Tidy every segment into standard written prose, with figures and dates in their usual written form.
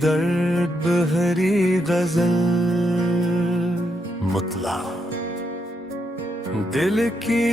दर्द भरी गजल मुतला दिल की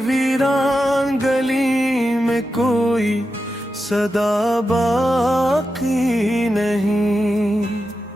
वीरान गली में कोई सदा बाकी नहीं।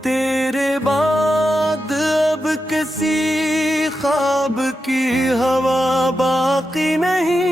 तेरे बाद अब किसी ख्वाब की हवा बाकी नहीं।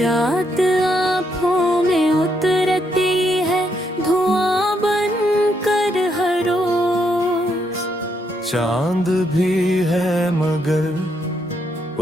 रात आँखों में उतरती है धुआं बनकर हर रोज। चांद भी है मगर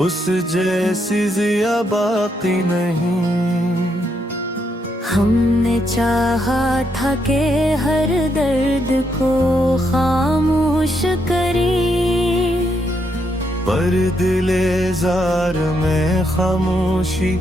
उस जैसी जिया बाकी नहीं। हमने चाहा था कि हर दर्द को खामोश करें, पर दिले जार में खामोशी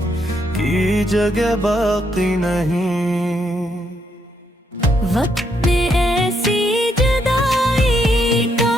की जगह बाकी नहीं। वक्त ने ऐसी जुदाई का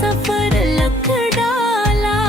सफर लख डाला,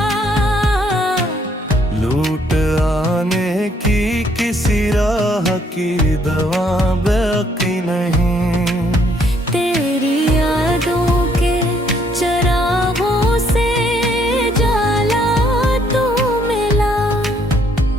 लूट आने की किसी राह की दवा बाकी नहीं। तेरी यादों के चरागों से जाला तू मिला,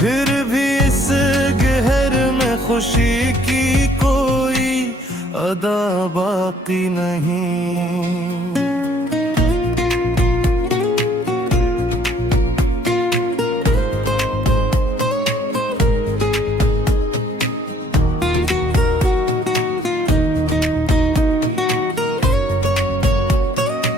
फिर भी इस गहर में खुशी की कोई अदा बाकी नहीं।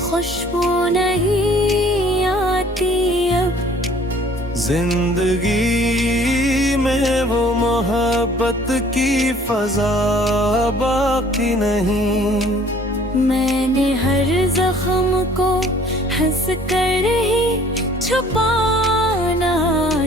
खुशबू नहीं आती अब जिंदगी में वो मोहब्बत की फजा बाकी नहीं। मैंने हर जख्म को हंस कर ही छुपाना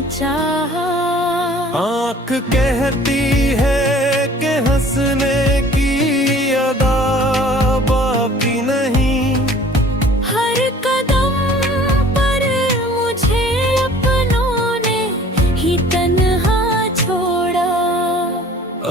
चाहा। आँख कहती है कि हंसने की अदा बाकी नहीं।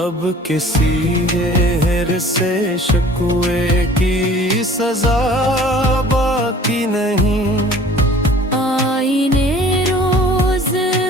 अब किसी गहर से शिकवे की सजा बाकी नहीं। आईने रोज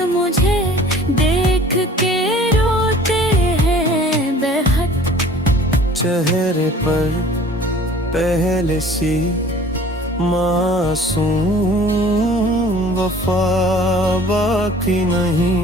मुझे देख के रोते हैं बेहद, चेहरे पर पहले सी मासूम वफा बाकी नहीं।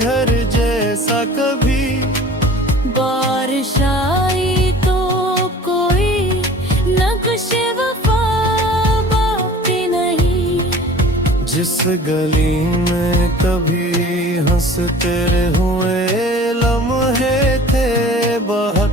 घर जैसा कभी बारिश आई तो कोई नक्शे वफा बाकी नहीं। जिस गली में कभी हंसते हुए लम्हे थे बहुत,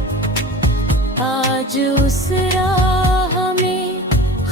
आज उस राह में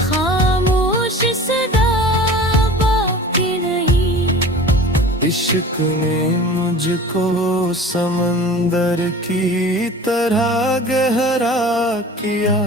खामोश सदा बाकी नहीं। इश्क ने मुझको समंदर की तरह गहरा किया।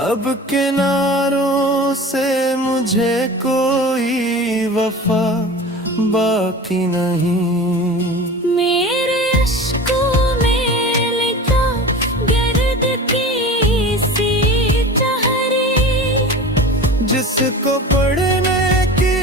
अब किनारों से मुझे कोई वफा बाकी नहीं। मेरे अश्कों में लिखा गर्द की सी ठहरी, जिसको पढ़ने की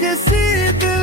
किसी दिल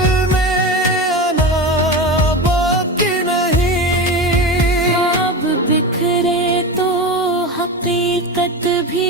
हकीकत भी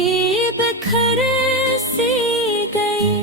बिखर सी गई।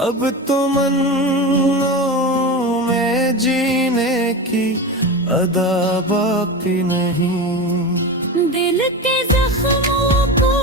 अब तो मन्नों में जीने की अदा बाकी नहीं। दिल के जख्मों को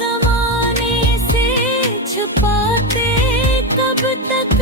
ज़माने से छुपाते कब तक,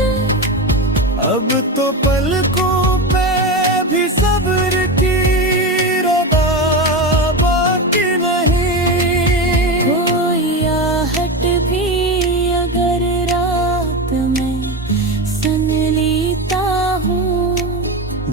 अब तो पलकों पे भी सब्र की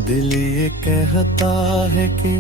दिल ये कहता है कि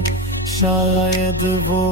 शायद वो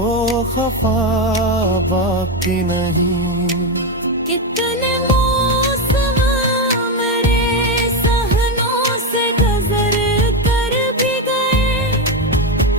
खफा बाकी नहीं। कितने मौसम मेरे सहनों से गुजर कर भी गए,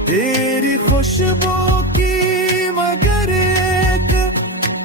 तेरी खुशबू की मगर एक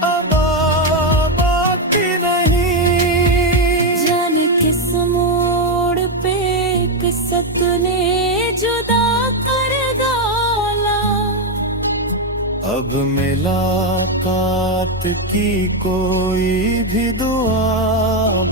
अबा बाकी नहीं। जाने किस मोड़ पे किस्मत ने जुदा कर डाला, अब मुलाकात की कोई भी दुआ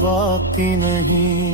बाकी नहीं।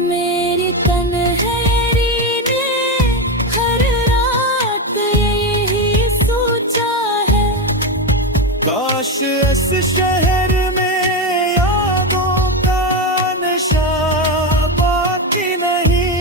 मेरी तन्हेरी ने हर रात यही सोचा है, काश इस शहर में यादों का नशा बाकी नहीं।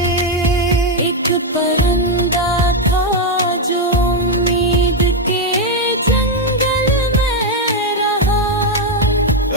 एक परिंदा था जो उम्मीद के जंगल में रहा,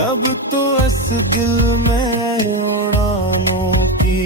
अब तो इस दिल में उड़ानों की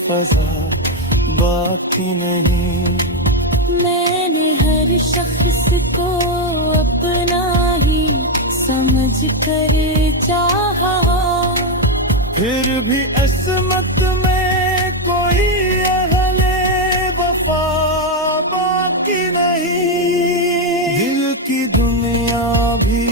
फजा बाकी नहीं। मैंने हर शख्स को अपना ही समझ कर चाहा, फिर भी असमत में कोई अहले वफा बाकी नहीं। दिल की दुनिया भी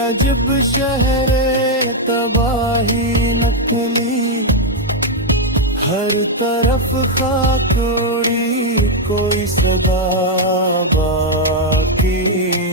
अजब शहर तबाही नकली, हर तरफ खाक उड़ी कोई सदा बाकी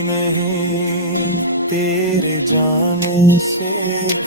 नहीं। तेरे जाने से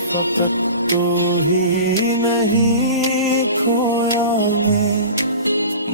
फकत तो ही नहीं खोया मैं,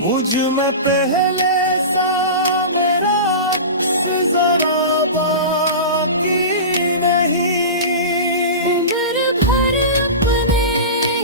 मुझ में पहले सा मेरा अक्स जरा बाकी नहीं। उम्र भर अपने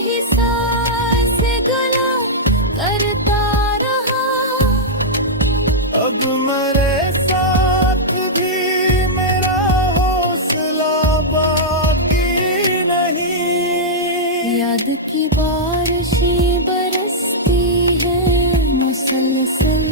ही सांस गला करता रहा, अब मेरे साथ भी मेरा हौसला बाकी नहीं। याद की बारिशें बरसती है मुसलसल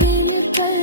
दिल पर,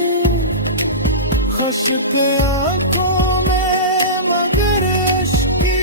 खुश्क आंखों में मगर अश्की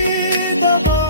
दवा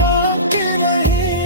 बाकी नहीं।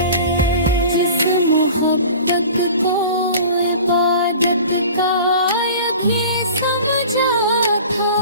जिस मोहब्बत को इबादत का भी समझा था,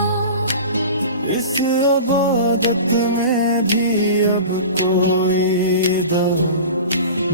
इस इबादत में भी अब कोई दवा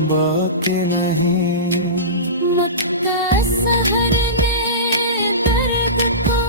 बाकी नहीं। मक्का शहर ने दर्द को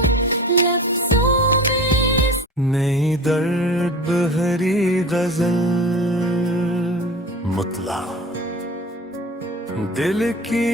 लफ्जों में नई दर्द भरी गजल मुतला, दिल की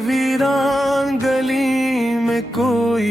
वीरान गली में कोई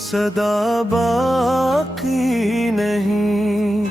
सदा बाकी नहीं।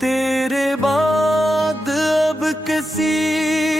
तेरे बाद अब किसी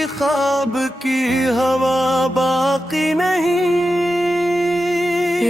ख्वाब की हवा बाकी नहीं।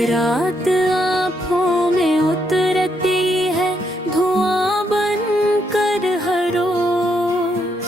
रात आँखों में उतरती है धुआं बन कर हर रोज,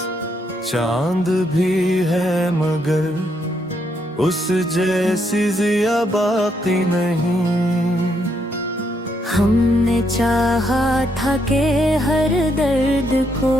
चांद भी है मगर उस जैसी जिया बाकी नहीं। हमने चाहा था कि हर दर्द को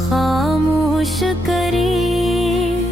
खामोश करें,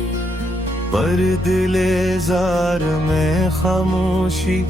पर दिले जार में खामोशी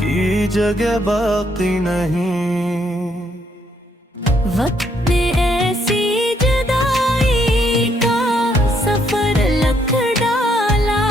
की जगह बाकी नहीं। वक्त ने ऐसी जुदाई का सफर लख डाला,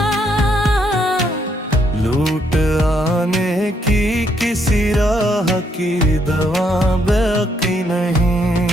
लूट आने की किसी राह की दवा बाकी नहीं।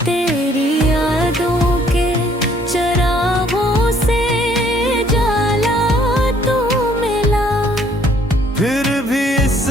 तेरी यादों के चरागों से जाला तू मिला, फिर भी इस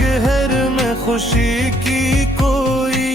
गहर में खुशी की कोई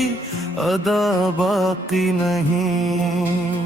अदा बाकी नहीं।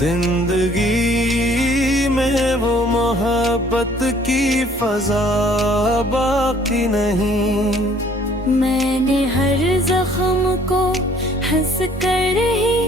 जिंदगी में वो मोहब्बत की फजा बाकी नहीं। मैंने हर जख्म को हंस कर ही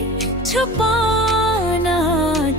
छुपाना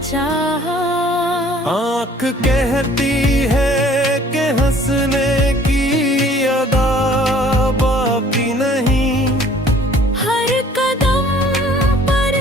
चाहा। आँख कहती है कि हंसने की अदा बाकी नहीं। हर कदम पर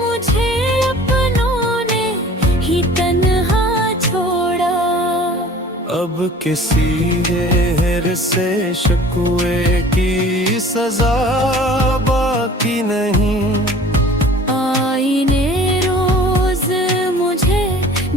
मुझे अपनों ने ही तन्हा छोड़ा। अब किसी हेर से शिकवे की सजा बाकी नहीं। आईने रोज मुझे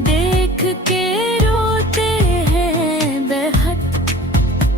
देख के रोते हैं बेहद।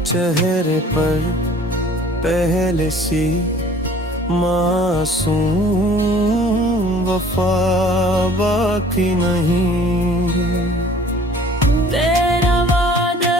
चेहरे पर पहले सी मासूम वफा बाकी नहीं। तेरा वादा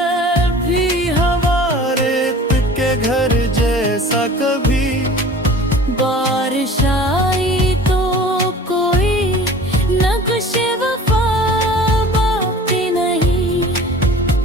भी हवा रेत के घर जैसा कभी। बारिश आई तो कोई नक्शे वफा बाकी नहीं।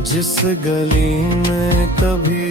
जिस गली में कभी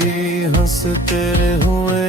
हंसते हुए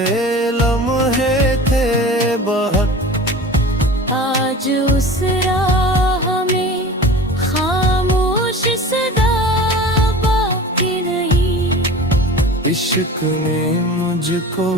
लम्हे थे बहुत, आज उस राह में खामोश सदा बाकी नहीं। इश्क ने मुझको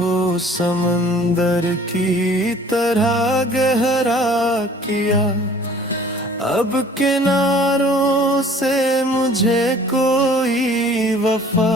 समंदर की तरह गहरा किया। अब किनारों से मुझे कोई वफा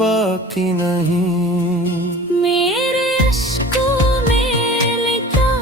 बाकी नहीं। मेरे अश्कों में लिखा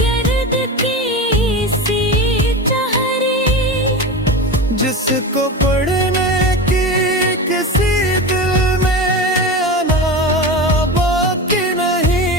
गर्द की सी ठहरी। जिसको पढ़ने की किसी दिल में आना बाकी नहीं।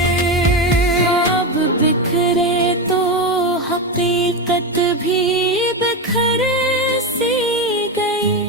ख्वाब बिखरे तो हकीकत भी बिखर सी गई।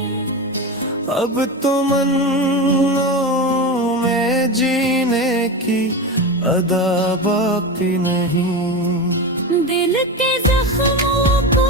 अब तो मन्नों में जीने की अदा बाकी नहीं। दिल के जख्मों को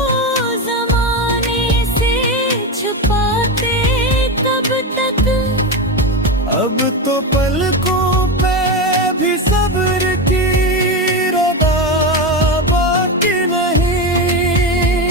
जमाने से छुपाते कब तक। अब तो पलकों पे भी सब्र की रदा बाकी नहीं।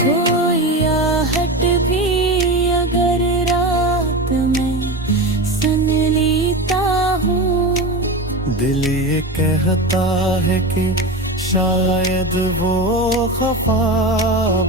कोई आहट भी अगर रात में सुन लेता हूँ। दिल ये कहता है कि शायद वो खफा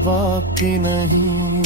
बाकी नहीं।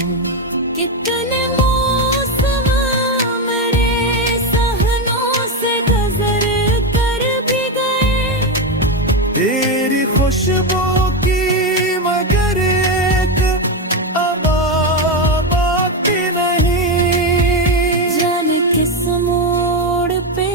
कितने मौसम मेरे सहनों से गुजर कर भी गए। तेरी खुशबू की मगर एक अबा बाकी नहीं। जाने किस मोड़ पे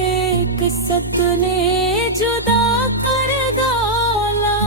किस्मत ने जुदा कर डाला।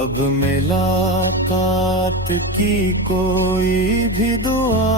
अब मुलाकात की कोई भी दुआ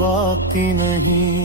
बाकी नहीं।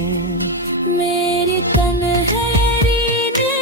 मेरी तन्हेरी ने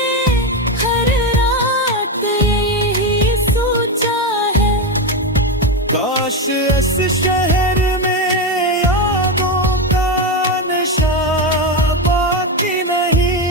हर रात यही सोचा है। काश इस शहर में यादों का नशा बाकी नहीं।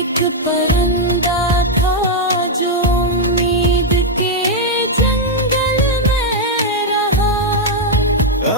एक परिंदा था जो उम्मीद के जंगल में रहा।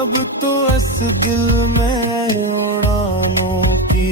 अब तो इस दिल में उड़ानों की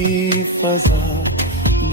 फजा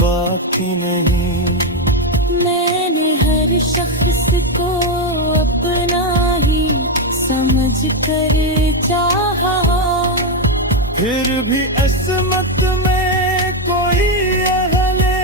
बाकी नहीं। मैंने हर शख्स को अपना ही समझ कर चाहा। फिर भी असमत में कोई अहले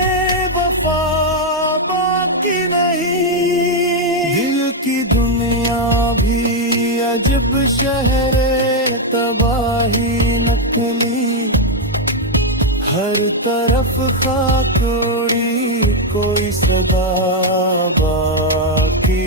वफा बाकी नहीं। दिल की दुनिया भी अजब शहर तबाही नकली। हर तरफ खाक उड़ी कोई सदा बाकी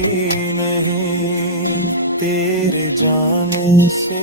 नहीं। तेरे जाने से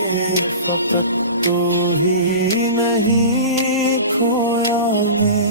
फकत तो ही नहीं खोया मैं।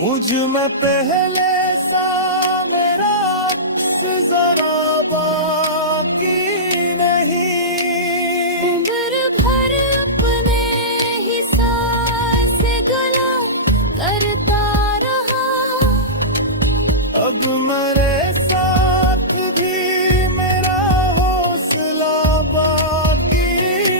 मुझ में पहले सा मेरा अक्स जरा बाकी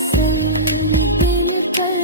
मसल दिल पर।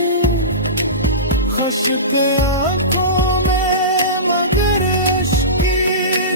खुश्क आंखों में मगर अश्की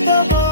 दवा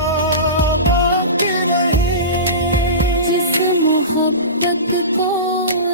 बाकी नहीं। जिस मोहब्बत को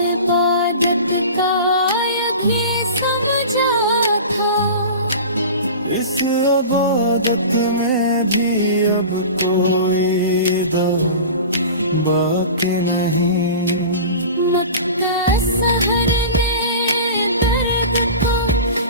इबादत का भी समझा था, इस इबादत में भी अब कोई दवा बाकी नहीं। मक्का सहर ने दर्द को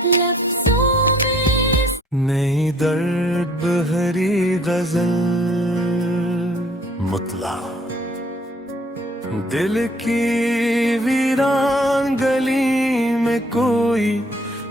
लफ्जों में नई दर्द भरी गजल मुतला। दिल की वीरान गली में कोई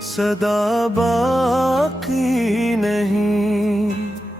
सदा बाकी नहीं।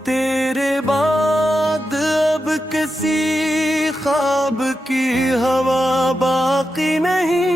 तेरे बाद अब किसी ख्वाब की हवा बाकी नहीं।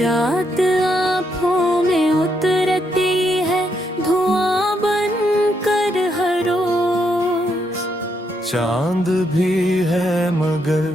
रात आँखों में उतरती है धुआं बनकर हर रोज। चांद भी है मगर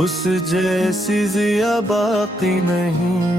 उस जैसी जिया बाकी नहीं।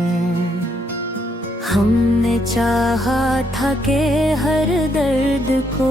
हमने चाहा था कि हर दर्द को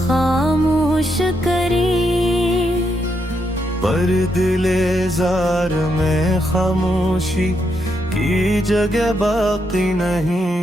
खामोश करें, पर दिले जार में खामोशी की जगह बाकी नहीं।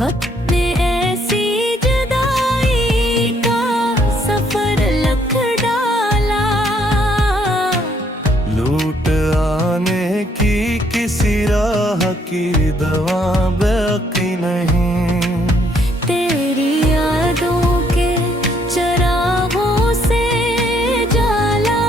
वक्त ने ऐसी जुदाई का सफर लख डाला, लूट आने की किसी राह की दवा बाकी नहीं। तेरी यादों के चरागों से जाला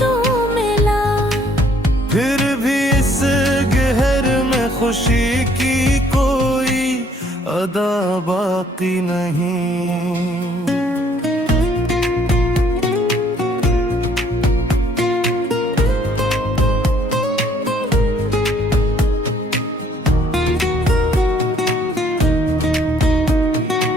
तू मिला। फिर भी इस गहर में खुशी की कोई अदा बाकी नहीं।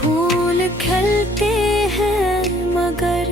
फूल खिलते हैं मगर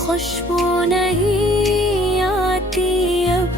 खुशबू नहीं आती अब।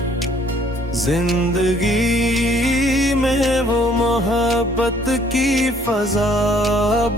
जिंदगी में वो मोहब्बत की फजा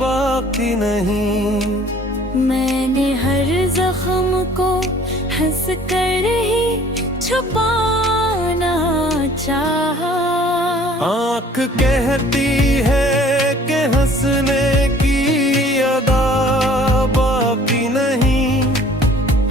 बाकी नहीं। मैंने हर जख्म को हंस कर ही छुपाना चाहा। आँख कहती है कि हंसने की अदा बाकी नहीं।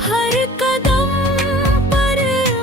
हर कदम पर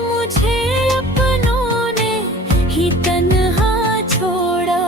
मुझे अपनों ने ही तन्हा छोड़ा।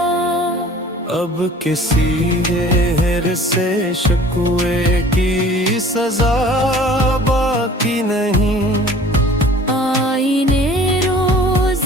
अब किसी गहर से शिकवे की सजा बाकी नहीं। आईने रोज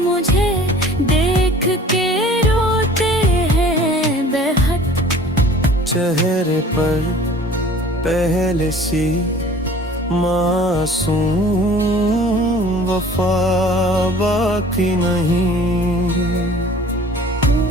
मुझे देख के रोते हैं बेहद। चेहरे पर पहले सी मासूम वफा बाकी नहीं।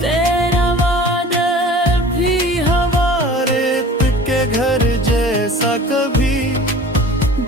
तेरा वादा भी हवा रेत के घर जैसा कभी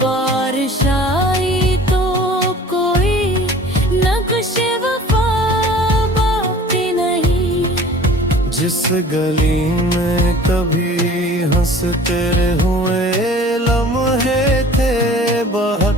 बारिश आई तो कोई नक्शे वफा बाकी नहीं। जिस गली में कभी हंसते हुए लम्हे थे बहुत,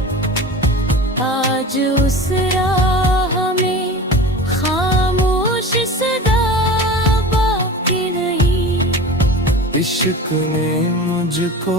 आज उस राह में खामोश सदा बाकी नहीं। इश्क ने मुझको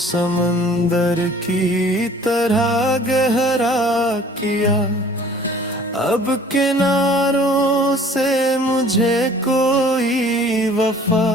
समंदर की तरह गहरा किया। अब किनारों से मुझे कोई वफा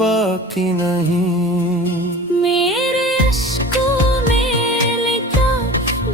बाकी नहीं। मेरे अश्कों में लिखा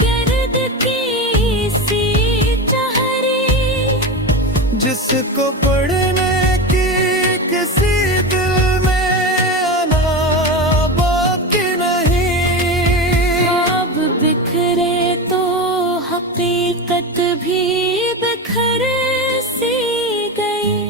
गर्द की सी ठहरी, जिसको पढ़ने की किसी दिल में आना बाकी नहीं। अब बिखरे तो हकीकत भी बिखर सी गई।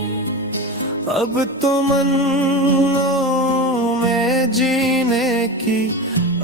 अब तो मन्नों में जीने की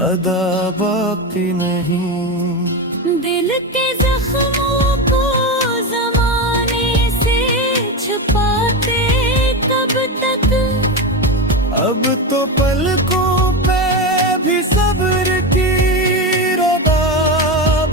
अदा बाकी नहीं। दिल के जख्मों को जमाने से छुपाते कब तक, अब तो पलकों पे भी सब्र की रदा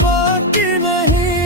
बाकी नहीं।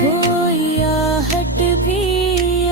कोई आहट भी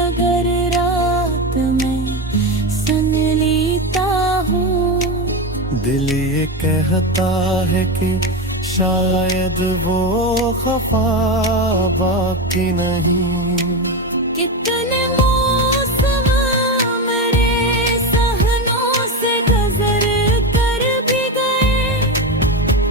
अगर रात में सुन लेता हूँ, दिल ये कहता है कि शायद वो खफा बाकी नहीं। कितने मौसम मेरे सहनों से गुजर कर भी गए,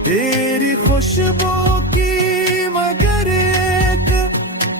तेरी खुशबू की मगर एक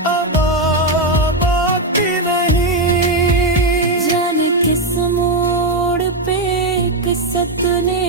अबा बाकी नहीं। जाने किस मोड़ पे किस्मत ने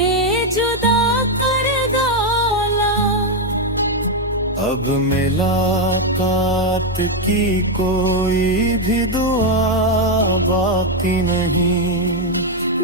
जुदा कर डाला, अब मुलाकात की कोई भी दुआ बाकी नहीं।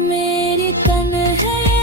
मेरी तन्हाई